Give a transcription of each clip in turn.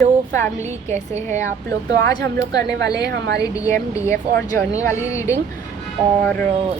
Hello family, कैसे हैं आप लोग। तो आज हम लोग करने वाले हैं हमारी डीएम डीएफ और जर्नी वाली रीडिंग। और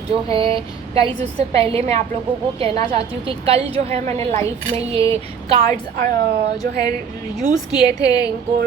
जो है गाइज, उससे पहले मैं आप लोगों को कहना चाहती हूँ कि कल जो है मैंने लाइफ में ये कार्ड्स जो है यूज़ किए थे, इनको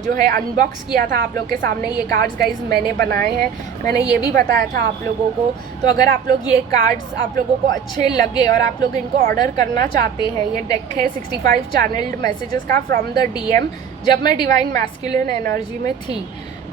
जो है अनबॉक्स किया था आप लोग के सामने। ये कार्ड्स गाइज मैंने बनाए हैं, मैंने ये भी बताया था आप लोगों को। तो अगर आप लोग ये कार्ड्स आप लोगों को अच्छे लगे और आप लोग इनको ऑर्डर करना चाहते हैं, ये डेक है 65 चैनल्ड मैसेजेस का फ्रॉम द डीएम, जब मैं डिवाइन मैस्कुलिन एनर्जी में थी।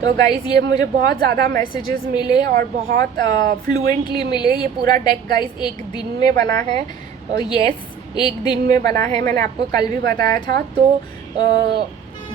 तो गाइज़ ये मुझे बहुत ज़्यादा मैसेजेस मिले और बहुत फ्लुएंटली मिले। ये पूरा डेक गाइज़ एक दिन में बना है। येस, एक दिन में बना है, मैंने आपको कल भी बताया था। तो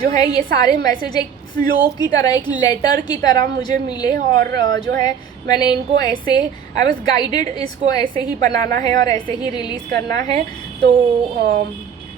जो है ये सारे मैसेज एक फ्लो की तरह, एक लेटर की तरह मुझे मिले। और जो है मैंने इनको ऐसे, आई वॉज गाइडेड, इसको ऐसे ही बनाना है और ऐसे ही रिलीज़ करना है। तो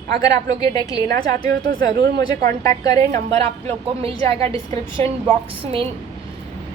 अगर आप लोग ये डेक लेना चाहते हो तो ज़रूर मुझे कांटेक्ट करें, नंबर आप लोग को मिल जाएगा डिस्क्रिप्शन बॉक्स में।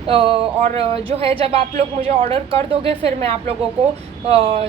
और जो है जब आप लोग मुझे ऑर्डर कर दोगे, फिर मैं आप लोगों को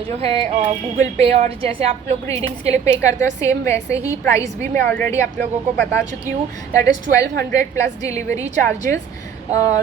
जो है गूगल पे, और जैसे आप लोग रीडिंग्स के लिए पे करते हो सेम वैसे ही प्राइस भी मैं ऑलरेडी आप लोगों को बता चुकी हूँ। That is 1200 plus delivery charges.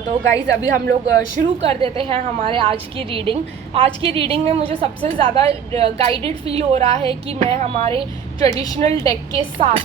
तो गाइज़ अभी हम लोग शुरू कर देते हैं हमारे आज की रीडिंग। आज की रीडिंग में मुझे सबसे ज़्यादा गाइडेड फील हो रहा है कि मैं हमारे ट्रेडिशनल डेक के साथ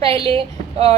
पहले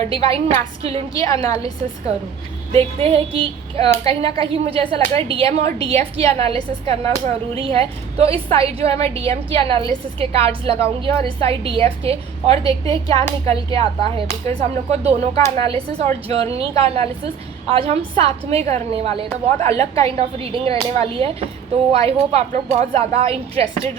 डिवाइन मैस्कुलिन की एनालिसिस करूं। देखते हैं कि कहीं ना कहीं मुझे ऐसा लग रहा है डीएम और डीएफ की एनालिसिस करना ज़रूरी है। तो इस साइड जो है मैं डीएम की एनालिसिस के कार्ड्स लगाऊंगी और इस साइड डीएफ के, और देखते हैं क्या निकल के आता है। बिकॉज हम लोग को दोनों का एनालिसिस और जर्नी का एनालिसिस आज हम साथ में करने वाले हैं, तो बहुत अलग काइंड ऑफ रीडिंग रहने वाली है। तो आई होप आप लोग बहुत ज़्यादा इंटरेस्टेड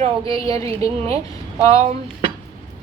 रहोगे ये रीडिंग में,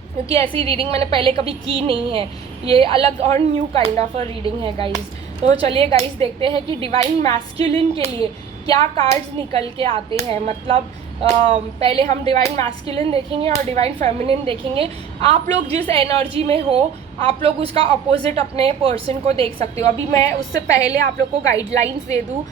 क्योंकि ऐसी रीडिंग मैंने पहले कभी की नहीं है। ये अलग और new kind of a reading है गाइज़। तो चलिए गाइज़ देखते हैं कि डिवाइन मैस्कुलिन के लिए क्या कार्ड्स निकल के आते हैं। मतलब पहले हम डिवाइन मैस्कुलिन देखेंगे और डिवाइन फेमिनिन देखेंगे। आप लोग जिस एनर्जी में हो, आप लोग उसका अपोजिट अपने पर्सन को देख सकते हो। अभी मैं उससे पहले आप लोग को गाइडलाइंस दे दूँ।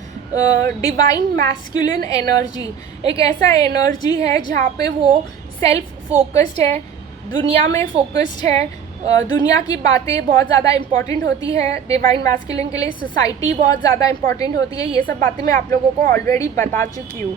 डिवाइन मैस्कुलिन एनर्जी एक ऐसा एनर्जी है जहाँ पे वो सेल्फ फोकस्ड है, दुनिया में फोकस्ड है, दुनिया की बातें बहुत ज़्यादा इंपॉर्टेंट होती है डिवाइन मैस्कुलिन के लिए। सोसाइटी बहुत ज़्यादा इंपॉर्टेंट होती है। ये सब बातें मैं आप लोगों को ऑलरेडी बता चुकी हूँ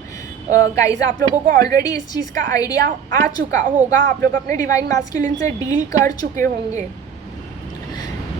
गाइज। आप लोगों को ऑलरेडी इस चीज़ का आइडिया आ चुका होगा, आप लोग अपने डिवाइन मैस्कुलिन से डील कर चुके होंगे।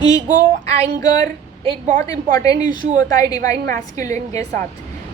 ईगो, एंगर एक बहुत इंपॉर्टेंट इशू होता है डिवाइन मैस्कुलिन के साथ,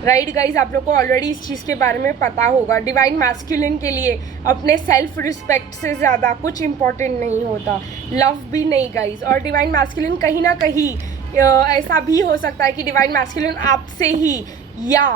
राइट गाइज। आप लोग को ऑलरेडी इस चीज़ के बारे में पता होगा। डिवाइन मैस्कुलिन के लिए अपने सेल्फ रिस्पेक्ट से ज़्यादा कुछ इंपॉर्टेंट नहीं होता, लव भी नहीं गाइज। और डिवाइन मैस्कुलिन कहीं ना कहीं ऐसा भी हो सकता है कि डिवाइन मैस्कुलिन आपसे ही या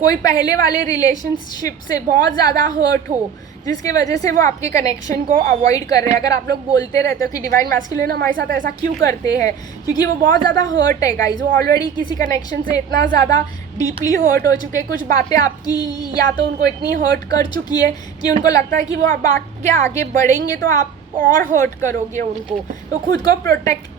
कोई पहले वाले रिलेशनशिप से बहुत ज़्यादा हर्ट हो, जिसके वजह से वो आपके कनेक्शन को अवॉइड कर रहे हैं। अगर आप लोग बोलते रहते हो कि डिवाइन मैस्कुलिन हमारे साथ ऐसा क्यों करते हैं, क्योंकि वो बहुत ज़्यादा हर्ट है गाइज। वो ऑलरेडी किसी कनेक्शन से इतना ज़्यादा डीपली हर्ट हो चुके हैं, कुछ बातें आपकी या तो उनको इतनी हर्ट कर चुकी है कि उनको लगता है कि वो अब आगे बढ़ेंगे तो आप और हर्ट करोगे उनको। तो खुद को प्रोटेक्ट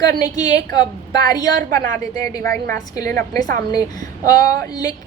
करने की एक बैरियर बना देते हैं डिवाइन मैस्कुलिन अपने सामने।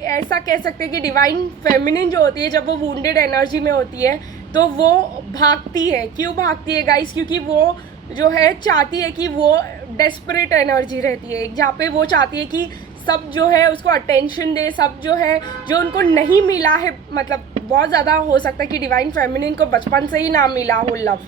ऐसा कह सकते हैं कि डिवाइन फेमिनिन जो होती है, जब वो वुंडेड एनर्जी में होती है तो वो भागती है। क्यों भागती है गाइस? क्योंकि वो जो है चाहती है कि वो डेस्परेट एनर्जी रहती है, जहाँ पे वो चाहती है कि सब जो है उसको अटेंशन दे, सब जो है जो उनको नहीं मिला है। मतलब बहुत ज़्यादा हो सकता है कि डिवाइन फेमिनिन को बचपन से ही ना मिला हो लव।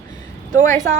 तो ऐसा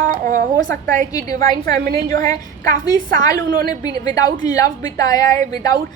हो सकता है कि डिवाइन फेमिनिन जो है काफ़ी साल उन्होंने विदाउट लव बिताया है, विदाउट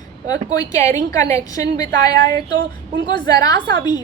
कोई केयरिंग कनेक्शन बिताया है। तो उनको ज़रा सा भी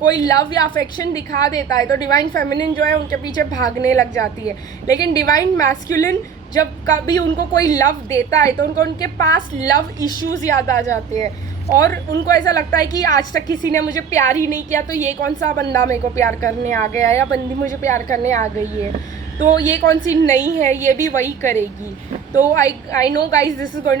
कोई लव या अफेक्शन दिखा देता है तो डिवाइन फेमिनिन जो है उनके पीछे भागने लग जाती है। लेकिन डिवाइन मैस्कुलिन जब कभी उनको कोई लव देता है तो उनको उनके पास लव इश्यूज़ याद आ जाते हैं, और उनको ऐसा लगता है कि आज तक किसी ने मुझे प्यार ही नहीं किया, तो ये कौन सा बंदा मेरे को प्यार करने आ गया या बंदी मुझे प्यार करने आ गई है, तो ये कौन सी नई है, ये भी वही करेगी। तो I know guys this is going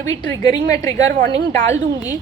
to be triggering. मैं ट्रिगर वार्निंग डाल दूँगी।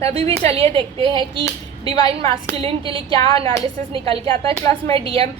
तभी भी चलिए देखते हैं कि डिवाइन मैस्कुलिन के लिए क्या एनालिसिस निकल के आता है। प्लस मैं डीएम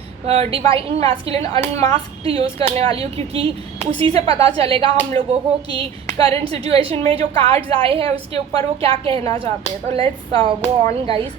डिवाइन मैस्कुलिन अनमास्क्ड यूज़ करने वाली हूँ, क्योंकि उसी से पता चलेगा हम लोगों को कि करंट सिचुएशन में जो कार्ड्स आए हैं उसके ऊपर वो क्या कहना चाहते हैं। तो let's go on guys.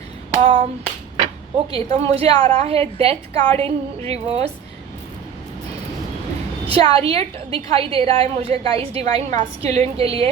Okay, तो मुझे आ रहा है डेथ कार्ड इन रिवर्स, चैरियट दिखाई दे रहा है मुझे गाइस डिवाइन मैस्कुलिन के लिए।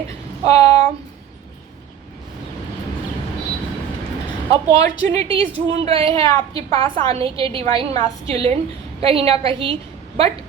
अपॉर्चुनिटीज़ ढूंढ रहे हैं आपके पास आने के डिवाइन मैस्कुलिन कहीं ना कहीं, बट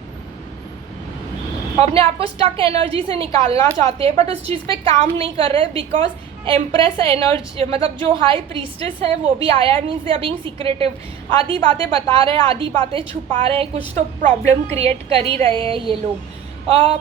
अपने आप को स्टक एनर्जी से निकालना चाहते हैं, बट उस चीज़ पे काम नहीं कर रहे बिकॉज एम्प्रेस एनर्जी, मतलब जो हाई प्रीस्टेस है वो भी आया है, means they are being secretive. आधी बातें बता रहे हैं, आधी बातें छुपा रहे हैं, कुछ तो प्रॉब्लम क्रिएट कर ही रहे हैं ये लोग।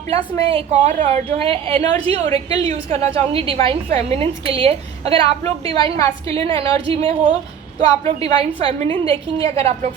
प्लस मैं एक और जो है एनर्जी ओरेकल यूज़ करना चाहूँगी डिवाइन फेमिनिन्स के लिए। अगर आप लोग डिवाइन मैस्कुलिन एनर्जी में हो तो आप लोग डिवाइन फेमिनिन देखेंगे, अगर आप लोग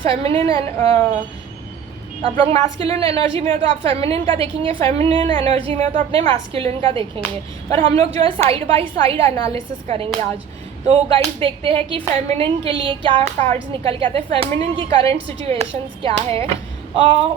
आप लोग मैस्कुलिन एनर्जी में हो तो आप फेमिनिन का देखेंगे, फेमिनिन एनर्जी में हो तो अपने मैस्कुलिन का देखेंगे। पर हम लोग जो है साइड बाय साइड एनालिसिस करेंगे आज। तो गाइस देखते हैं कि फेमिनिन के लिए क्या कार्ड्स निकल के आते हैं, फेमिनिन की करंट सिचुएशंस क्या है।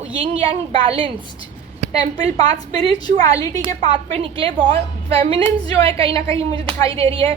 यिंग यांग बैलेंस्ड, टेम्पल पाथ, स्पिरिचुअलिटी के पाथ पे निकले। बहुत फेमिनिन्स जो है कहीं ना कहीं मुझे दिखाई दे रही है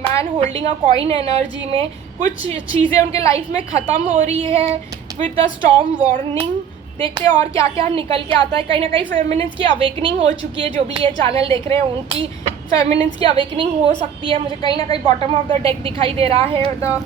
man holding a coin energy में। कुछ चीज़ें उनके लाइफ में ख़त्म हो रही है विद द स्टॉर्म वार्निंग। देखते हैं और क्या क्या निकल के आता है। कहीं ना कहीं फेमिनिन्स की अवेकनिंग हो चुकी है, जो भी ये चैनल देख रहे हैं उनकी फेमिनिन्स की अवेकनिंग हो सकती है। मुझे कहीं ना कहीं बॉटम ऑफ द डेक दिखाई दे रहा है द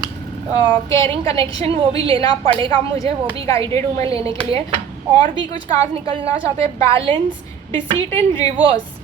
केयरिंग कनेक्शन, वो भी लेना पड़ेगा मुझे, वो भी गाइडेड हूँ मैं लेने के लिए। और भी कुछ कार्ड निकलना चाहते हैं, बैलेंस, डिसीट इन रिवर्स।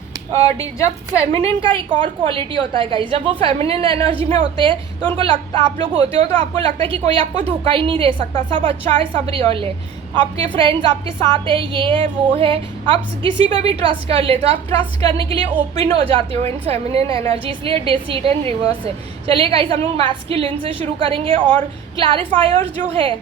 जब फेमिनिन का एक और क्वालिटी होता है गाइस, जब वो फेमिनिन एनर्जी में होते हैं तो उनको लगता, आप लोग होते हो तो आपको लगता है कि कोई आपको धोखा ही नहीं दे सकता, सब अच्छा है, सब रियल है, आपके फ्रेंड्स आपके साथ है, ये है वो है, आप किसी पे भी ट्रस्ट कर लेते हो, आप ट्रस्ट करने के लिए ओपन हो जाते हो इन फेमिनिन एनर्जी, इसलिए डिसीट एंड रिवर्स है। चलिए गाइस हम लोग मैस्कुलिन से शुरू करेंगे और क्लैरिफायर जो है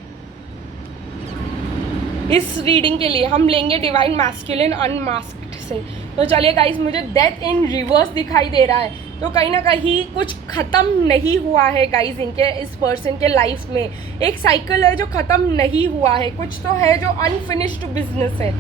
इस रीडिंग के लिए हम लेंगे डिवाइन मैस्कुलिन अनमास्क्ड से। तो चलिए गाइस, मुझे डेथ इन रिवर्स दिखाई दे रहा है, तो कहीं ना कहीं कुछ ख़त्म नहीं हुआ है गाइस इनके, इस पर्सन के लाइफ में एक साइकिल है जो ख़त्म नहीं हुआ है, कुछ तो है जो अनफिनिश्ड बिजनेस है।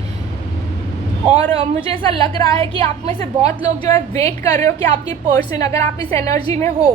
और मुझे ऐसा लग रहा है कि आप में से बहुत लोग जो है वेट कर रहे हो कि आपकी पर्सन, अगर आप इस एनर्जी में हो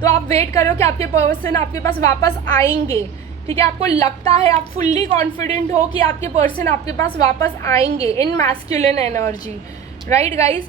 तो आप वेट कर रहे हो कि आपके पर्सन आपके पास वापस आएंगे। ठीक है, आपको लगता है, आप फुल्ली कॉन्फिडेंट हो कि आपके पर्सन आपके पास वापस आएंगे इन मैस्कुलिन एनर्जी, राइट गाइज।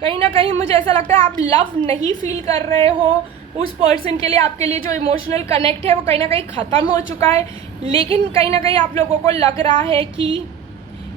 कहीं ना कहीं मुझे ऐसा लगता है आप लव नहीं फील कर रहे हो उस पर्सन के लिए, आपके लिए जो इमोशनल कनेक्ट है वो कहीं ना कहीं ख़त्म हो चुका है, लेकिन कहीं ना कहीं आप लोगों को लग रहा है कि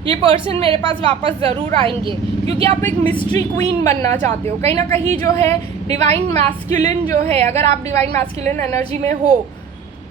ये पर्सन मेरे पास वापस ज़रूर आएंगे, क्योंकि आप एक मिस्ट्री क्वीन बनना चाहते हो। कहीं ना कहीं जो है डिवाइन मैस्कुलिन जो है, अगर आप डिवाइन मैस्कुलिन एनर्जी में हो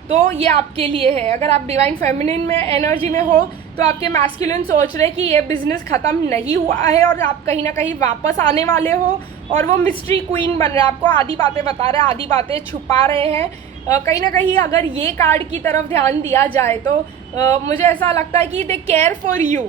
तो ये आपके लिए है, अगर आप डिवाइन फेमिनिन में एनर्जी में हो तो आपके मैस्कुलिन सोच रहे कि ये बिज़नेस ख़त्म नहीं हुआ है और आप कहीं ना कहीं वापस आने वाले हो, और वो मिस्ट्री क्वीन बन रहा है, आपको आधी बातें बता रहे हैं, आधी बातें छुपा रहे हैं। कहीं ना कहीं अगर ये कार्ड की तरफ ध्यान दिया जाए तो मुझे ऐसा लगता है कि they care for you,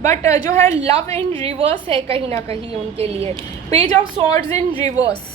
but जो है लव इन रिवर्स है कहीं ना कहीं उनके लिए। Page of swords in reverse,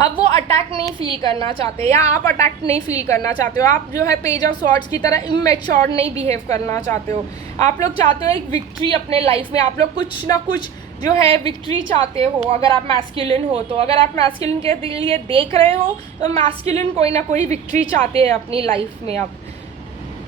अब वो अटैक नहीं फील करना चाहते, या आप अटैक नहीं फील करना चाहते हो, आप जो है पेज ऑफ स्वॉर्ड्स की तरह इमेच्योर नहीं बिहेव करना चाहते हो, आप लोग चाहते हो एक विक्ट्री अपने लाइफ में, आप लोग कुछ ना कुछ जो है विक्ट्री चाहते हो। अगर आप मैस्कुलिन हो तो, अगर आप मैस्कुलिन के लिए देख रहे हो तो मैस्कुलिन कोई ना कोई विक्ट्री चाहते हैं अपनी लाइफ में अब,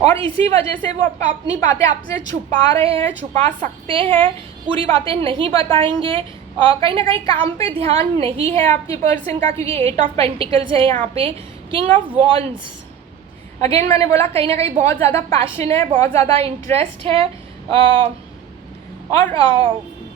और इसी वजह से वो अपनी बातें आपसे छुपा रहे हैं, छुपा सकते हैं, पूरी बातें नहीं बताएंगे। कहीं ना कहीं काम पे ध्यान नहीं है आपके पर्सन का, क्योंकि 8 ऑफ पेंटिकल्स है यहाँ पे, किंग ऑफ वॉन्ड्स। अगेन मैंने बोला कहीं ना कहीं बहुत ज़्यादा पैशन है, बहुत ज़्यादा इंटरेस्ट है, और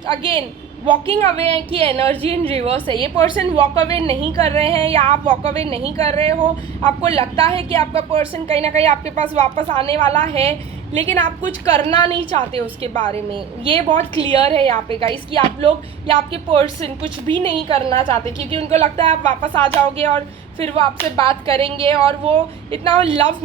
अगेन वॉकिंग अवे की एनर्जी इन रिवर्स है। ये पर्सन वॉक अवे नहीं कर रहे हैं, या आप वॉक अवे नहीं कर रहे हो, आपको लगता है कि आपका पर्सन कहीं ना कहीं आपके पास वापस आने वाला है, लेकिन आप कुछ करना नहीं चाहते उसके बारे में। ये बहुत क्लियर है यहाँ पे गाइस कि आप लोग या आपके पर्सन कुछ भी नहीं करना चाहते, क्योंकि उनको लगता है आप वापस आ जाओगे और फिर वो आपसे बात करेंगे, और वो इतना लव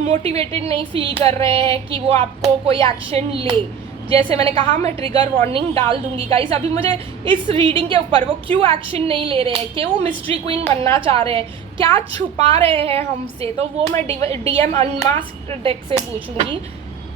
मोटिवेटेड नहीं फील कर रहे हैं कि वो आपको कोई एक्शन ले। जैसे मैंने कहा मैं ट्रिगर वार्निंग डाल दूंगी गाइस, अभी मुझे इस रीडिंग के ऊपर वो क्यों एक्शन नहीं ले रहे हैं, क्यों मिस्ट्री क्वीन बनना चाह रहे हैं, क्या छुपा रहे हैं हमसे, तो वो मैं DM अनमास्क्ड डेक से पूछूंगी।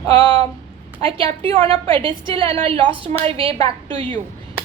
I kept you on a pedestal and I lost my way back to you.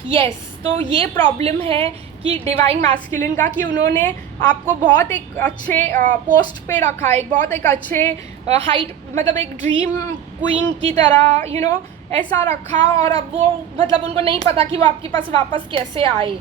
Yes, तो ये प्रॉब्लम है कि डिवाइन मैस्कुलिन का, कि उन्होंने आपको बहुत एक अच्छे पोस्ट पे रखा, एक बहुत एक अच्छे हाइट, मतलब एक ड्रीम क्वीन की तरह ऐसा रखा, और अब वो मतलब उनको नहीं पता कि वो आपके पास वापस कैसे आए,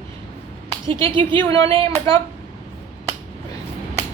ठीक है, क्योंकि उन्होंने मतलब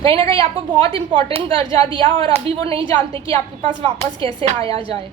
कहीं ना कहीं आपको बहुत इंपॉर्टेंट दर्जा दिया, और अभी वो नहीं जानते कि आपके पास वापस कैसे आया जाए.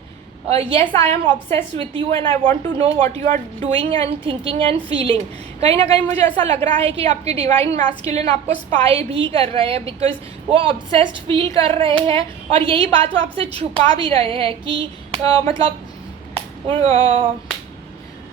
Yes, I am obsessed with you and I want to know what you are doing and thinking and feeling. कहीं ना कहीं मुझे ऐसा लग रहा है कि आपके डिवाइन मैस्कुलिन आपको स्पाई भी कर रहे हैं, बिकॉज वो ऑब्सेस्ड फील कर रहे हैं, और यही बात वो आपसे छुपा भी रहे हैं कि मतलब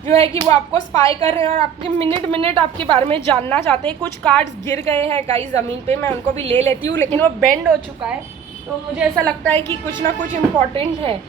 जो है कि वो आपको स्पाई कर रहे हैं और आपके मिनट आपके बारे में जानना चाहते हैं. कुछ कार्ड्स गिर गए हैं गाइस ज़मीन पे, मैं उनको भी ले लेती हूँ, लेकिन वो बेंड हो चुका है, तो मुझे ऐसा लगता है कि कुछ ना कुछ इम्पॉर्टेंट है.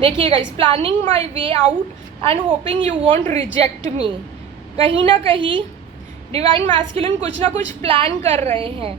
देखिए guys, planning my way out and hoping you won't reject me. कहीं ना कहीं डिवाइन मैस्कुलिन कुछ ना कुछ प्लान कर रहे हैं,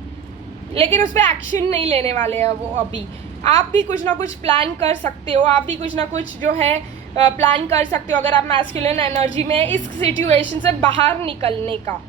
लेकिन उस पर एक्शन नहीं लेने वाले हैं वो अभी. आप भी कुछ ना कुछ प्लान कर सकते हो, आप भी कुछ ना कुछ जो है प्लान कर सकते हो, अगर आप मैस्कुलिन एनर्जी में इस सिचुएशन से बाहर निकलने का,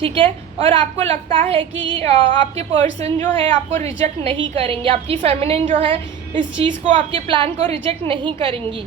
ठीक है. और आपको लगता है कि आपके पर्सन जो है आपको रिजेक्ट नहीं करेंगे, आपकी फेमिनिन जो है इस चीज़ को, आपके प्लान को रिजेक्ट नहीं करेंगी.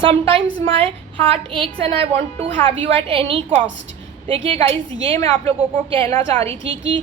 Sometimes my heart aches and I want to have you at any cost. देखिए गाइज, ये मैं आप लोगों को कहना चाह रही थी कि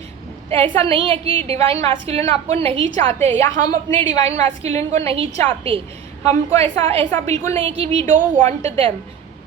ऐसा नहीं है कि डिवाइन मैस्कुलिन आपको नहीं चाहते, या हम अपने डिवाइन मैस्कुलिन को नहीं चाहते. हमको ऐसा बिल्कुल नहीं है कि we don't want them,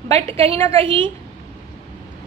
but कहीं ना कहीं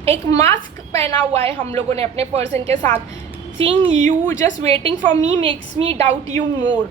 एक मास्क पहना हुआ है हम लोगों ने अपने पर्सन के साथ. Seeing you just waiting for me makes me doubt you more.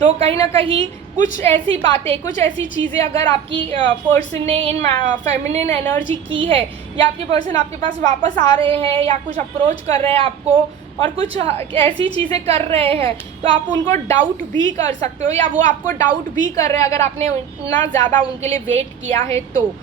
तो कहीं ना कहीं कुछ ऐसी बातें, कुछ ऐसी चीज़ें अगर आपकी पर्सन ने इन फेमिनिन एनर्जी की है, या आपके पर्सन आपके पास वापस आ रहे हैं, या कुछ अप्रोच कर रहे हैं आपको और कुछ ऐसी चीज़ें कर रहे हैं, तो आप उनको डाउट भी कर सकते हो, या वो आपको डाउट भी कर रहे हैं अगर आपने इतना ज़्यादा उनके लिए वेट किया है. तो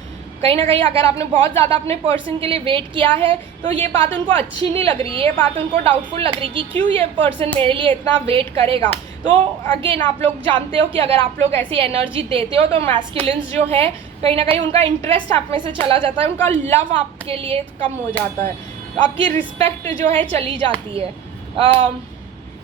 कहीं ना कहीं अगर आपने बहुत ज़्यादा अपने पर्सन के लिए वेट किया है, तो ये बात उनको अच्छी नहीं लग रही है, ये बात उनको डाउटफुल लग रही है कि क्यों ये पर्सन मेरे लिए इतना वेट करेगा. तो अगेन आप लोग जानते हो कि अगर आप लोग ऐसी एनर्जी देते हो तो मैस्कुलिन्स जो है कहीं ना कहीं उनका इंटरेस्ट आप में से चला जाता है, उनका लव आपके लिए कम हो जाता है, आपकी रिस्पेक्ट जो है चली जाती है.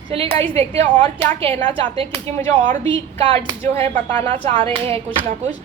चलिए गाइस, देखते हैं और क्या कहना चाहते हैं, क्योंकि मुझे और भी कार्ड्स जो है बताना चाह रहे हैं कुछ ना कुछ.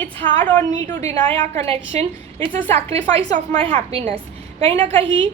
It's hard on me to deny our connection, it's a sacrifice of my happiness. कहीं ना कहीं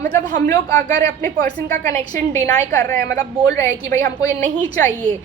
मतलब हम लोग अगर अपने पर्सन का कनेक्शन डिनाई कर रहे हैं, मतलब बोल रहे हैं कि भाई हमको ये नहीं चाहिए,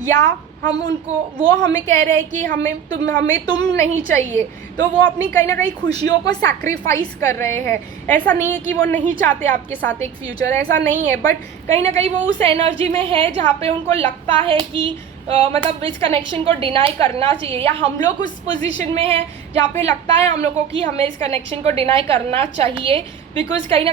या हम उनको, वो हमें कह रहे हैं कि हमें तुम नहीं चाहिए, तो वो अपनी कहीं ना कहीं खुशियों को सैक्रिफाइस कर रहे हैं. ऐसा नहीं है कि वो नहीं चाहते आपके साथ एक फ्यूचर, ऐसा नहीं है, बट कहीं ना कहीं वो उस एनर्जी में है जहाँ पे उनको लगता है कि मतलब इस कनेक्शन को डिनाई करना चाहिए, या हम लोग उस पोजीशन में हैं जहाँ पे लगता है हम लोगों की हमें इस कनेक्शन को डिनाई करना चाहिए, बिकॉज कहीं ना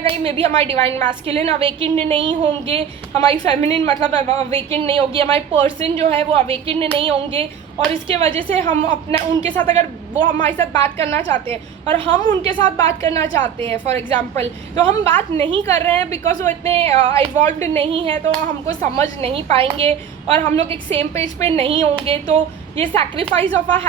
कहीं मे बी हमारी डिवाइन मैस्कुलिन अवेकेंड नहीं होंगे, हमारी फेमिनिन मतलब अवेकेंड नहीं होगी, हमारे पर्सन जो है वो अवेकेंड नहीं होंगे, और इसके वजह से हम अपना उनके साथ, अगर वो हमारे साथ बात करना चाहते हैं और हम उनके साथ बात करना चाहते हैं फॉर एग्जांपल, तो हम बात नहीं कर रहे हैं बिकॉज वो इतने इवॉल्व्ड नहीं है, तो हमको समझ नहीं पाएंगे और हम लोग एक सेम पेज पे नहीं होंगे. तो ये सैक्रिफाइस ऑफ आवर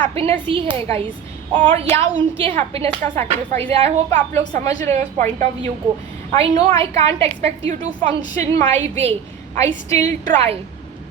हैप्पीनेस ही है गाइज, और या उनके हैप्पीनेस का सैक्रिफाइस है. आई होप आप लोग समझ रहे हो उस पॉइंट ऑफ व्यू को. I know I can't expect you to function my way, I still try.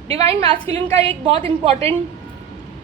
Divine masculine का एक बहुत इंपॉर्टेंट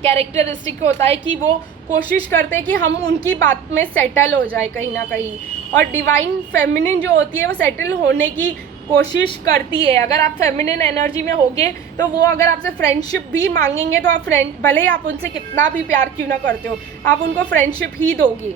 कैरेक्टरिस्टिक होता है कि वो कोशिश करते हैं कि हम उनकी बात में सेटल हो जाए कहीं ना कहीं, और डिवाइन फेमिनिन जो होती है वो सेटल होने की कोशिश करती है. अगर आप फेमिनिन एनर्जी में होगे तो वो अगर आपसे फ्रेंडशिप भी मांगेंगे तो आप भले ही आप उनसे कितना भी प्यार क्यों ना करते हो, आप उनको फ्रेंडशिप ही दोगे.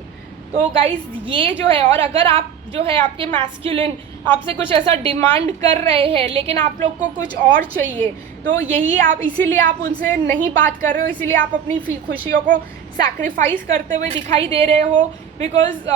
तो गाइज ये जो है, और अगर आप जो है आपके मैस्कुलिन आपसे कुछ ऐसा डिमांड कर रहे हैं लेकिन आप लोग को कुछ और चाहिए, तो यही आप, इसीलिए आप उनसे नहीं बात कर रहे हो, इसीलिए आप अपनी खुशियों को सैक्रिफाइस करते हुए दिखाई दे रहे हो, बिकॉज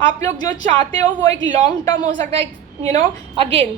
आप लोग जो चाहते हो वो एक लॉन्ग टर्म हो सकता है. You know, again,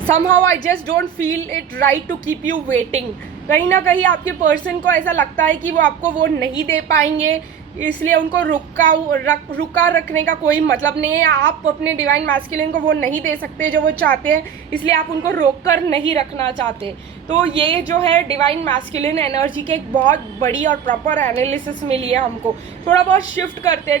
somehow I just don't feel it right to keep you waiting. कहीं ना कहीं आपके पर्सन को ऐसा लगता है कि वो आपको वो नहीं दे पाएंगे, इसलिए उनको रुका रखने का कोई मतलब नहीं है। आप अपने डिवाइन मैस्कुलिन को वो नहीं दे सकते जो वो चाहते हैं, इसलिए आप उनको रोक कर नहीं रखना चाहते। तो ये जो है डिवाइन मैस्कुलिन एनर्जी के एक बहुत बड़ी और प्रॉपर एनालिसिस मिली है हमको। थोड़ा बहुत शिफ्ट करते हैं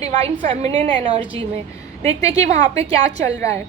डिवाइन फेमिनिन एनर्जी में, देखते हैं कि वहाँ पे क्या चल रहा है।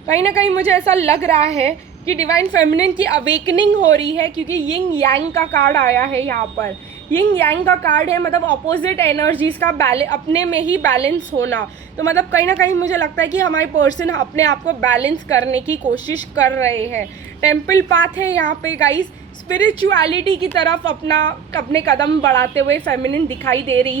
कहीं ना कहीं मुझे ऐसा लग रहा है कि डिवाइन फेमिनिन की अवेकनिंग हो रही है, क्योंकि यिंग यांग का कार्ड आया है यहाँ पर। यिंग यांग का कार्ड है, मतलब अपोजिट एनर्जीज का अपने में ही बैलेंस होना। तो मतलब कहीं ना कहीं मुझे लगता है कि हमारे पर्सन अपने आप को बैलेंस करने की कोशिश कर रहे हैं। टेम्पल पाथ है यहाँ पे गाइस, स्पिरिचुअलिटी की तरफ अपने कदम बढ़ाते हुए फेमिनिन दिखाई दे रही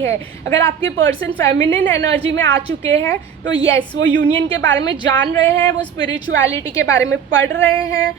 है। अगर आपके पर्सन फेमिनिन एनर्जी में आ चुके हैं तो यस, वो यूनियन के बारे में जान रहे हैं, वो स्पिरिचुअलिटी के बारे में पढ़ रहे हैं।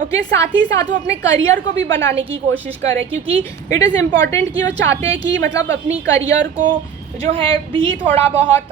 ओके, साथ ही साथ वो अपने करियर को भी बनाने की कोशिश करें, क्योंकि इट इज़ इम्पॉर्टेंट कि वो चाहते हैं कि मतलब अपनी करियर को जो है भी थोड़ा बहुत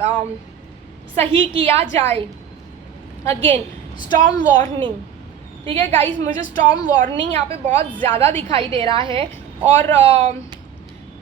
सही किया जाए। अगेन स्टॉर्म वार्निंग, ठीक है गाइस, मुझे स्टॉर्म वार्निंग यहाँ पे बहुत ज़्यादा दिखाई दे रहा है। और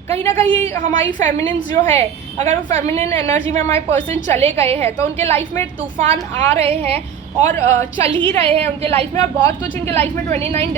कहीं ना कहीं हमारी फेमिनिन्स जो है, अगर वो फेमिनिन एनर्जी में हमारे पर्सन चले गए हैं तो उनके लाइफ में तूफान आ रहे हैं और चल ही रहे हैं उनके लाइफ में, और बहुत कुछ उनके लाइफ में 29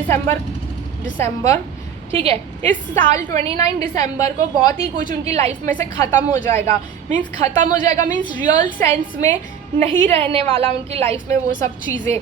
दिसंबर, ठीक है, इस साल 29 दिसंबर को बहुत ही कुछ उनकी लाइफ में से ख़त्म हो जाएगा। ख़त्म हो जाएगा मीन्स रियल सेंस में नहीं रहने वाला उनकी लाइफ में वो सब चीज़ें।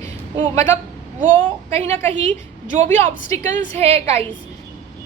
मतलब वो कहीं ना कहीं जो भी ऑब्स्टिकल्स है गाइस,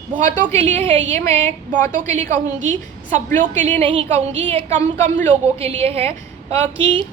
बहुतों के लिए है, ये मैं बहुतों के लिए कहूँगी, सब लोग के लिए नहीं कहूँगी, ये कम लोगों के लिए है कि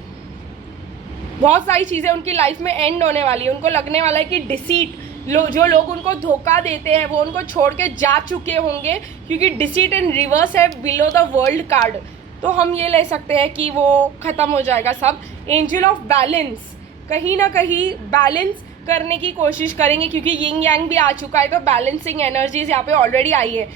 बहुत सारी चीज़ें उनकी लाइफ में एंड होने वाली है। उनको लगने वाला है कि डिसीट, जो लोग उनको धोखा देते हैं वो उनको छोड़ के जा चुके होंगे, क्योंकि डिसीट इन रिवर्स है बिलो द वर्ल्ड कार्ड। तो हम ये ले सकते हैं कि वो ख़त्म हो जाएगा सब। एंजल ऑफ बैलेंस, कहीं ना कहीं बैलेंस करने की कोशिश करेंगे, क्योंकि यिंग यांग भी आ चुका है, तो बैलेंसिंग एनर्जीज यहाँ पे ऑलरेडी आई है।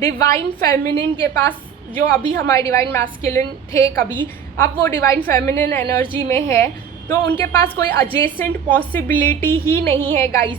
डिवाइन फेमिनिन के पास, जो अभी हमारे डिवाइन मैस्कुलिन थे कभी, अब वो डिवाइन फेमिनिन एनर्जी में है, तो उनके पास कोई एडजेसेंट पॉसिबिलिटी ही नहीं है गाइस।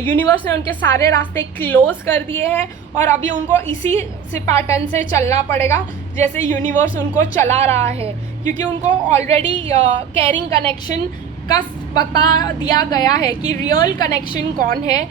यूनिवर्स ने उनके सारे रास्ते क्लोज कर दिए हैं और अभी उनको इसी से पैटर्न से चलना पड़ेगा जैसे यूनिवर्स उनको चला रहा है, क्योंकि उनको ऑलरेडी कैरिंग कनेक्शन का बता दिया गया है कि रियल कनेक्शन कौन है,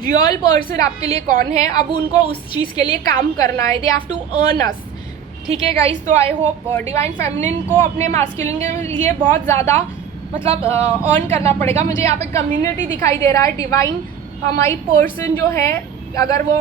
रियल पर्सन आपके लिए कौन है। अब उनको उस चीज़ के लिए काम करना है, दे हैव टू अर्न अस, ठीक है गाइस। तो आई होप डिवाइन फेमिनिन को अपने मैस्कुलिन के लिए बहुत ज़्यादा मतलब अर्न करना पड़ेगा। मुझे यहाँ पे कम्युनिटी दिखाई दे रहा है, डिवाइन हमारी पर्सन जो है अगर वो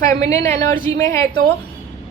फेमिनिन एनर्जी में है तो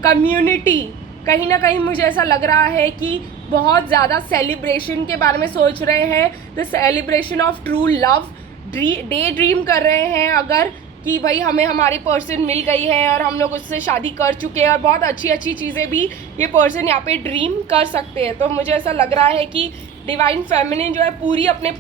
कम्युनिटी, कहीं ना कहीं मुझे ऐसा लग रहा है कि बहुत ज़्यादा सेलिब्रेशन के बारे में सोच रहे हैं, the celebration of true love, day dream कर रहे हैं अगर कि भाई हमें हमारी पर्सन मिल गई है और हम लोग उससे शादी कर चुके हैं, और बहुत अच्छी अच्छी चीज़ें भी ये पर्सन यहाँ पे ड्रीम कर सकते हैं। तो मुझे ऐसा लग रहा है कि डिवाइन फेमिनिन जो है पूरी अपने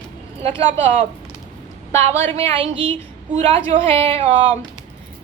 मतलब पावर में आएंगी, पूरा जो है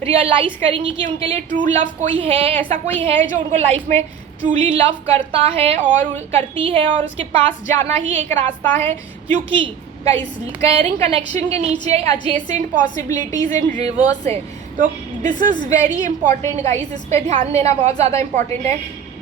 रियलाइज़ करेंगी कि उनके लिए ट्रू लव कोई है, ऐसा कोई है जो उनको लाइफ में ट्रूली लव करता है और करती है, और उसके पास जाना ही एक रास्ता है। क्योंकि गाइस कैरिंग कनेक्शन के नीचे एडजेसेंट पॉसिबिलिटीज़ इन रिवर्स है। तो this is very important guys, इस पे ध्यान देना बहुत ज़्यादा इंपॉर्टेंट है।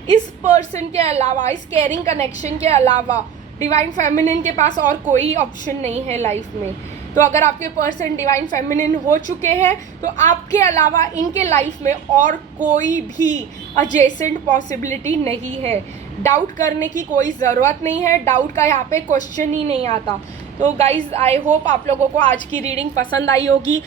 इस पर्सन के अलावा, इस कैरिंग कनेक्शन के अलावा डिवाइन फेमिनिन के पास और कोई ऑप्शन नहीं है लाइफ में। तो अगर आपके पर्सन डिवाइन फेमिनिन हो चुके हैं तो आपके अलावा इनके लाइफ में और कोई भी एडजेसेंट पॉसिबिलिटी नहीं है। डाउट करने की कोई ज़रूरत नहीं है, डाउट का यहाँ पे क्वेश्चन ही नहीं आता। तो गाइज आई होप आप लोगों को आज की रीडिंग पसंद आई होगी।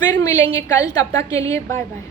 फिर मिलेंगे कल, तब तक के लिए बाय बाय।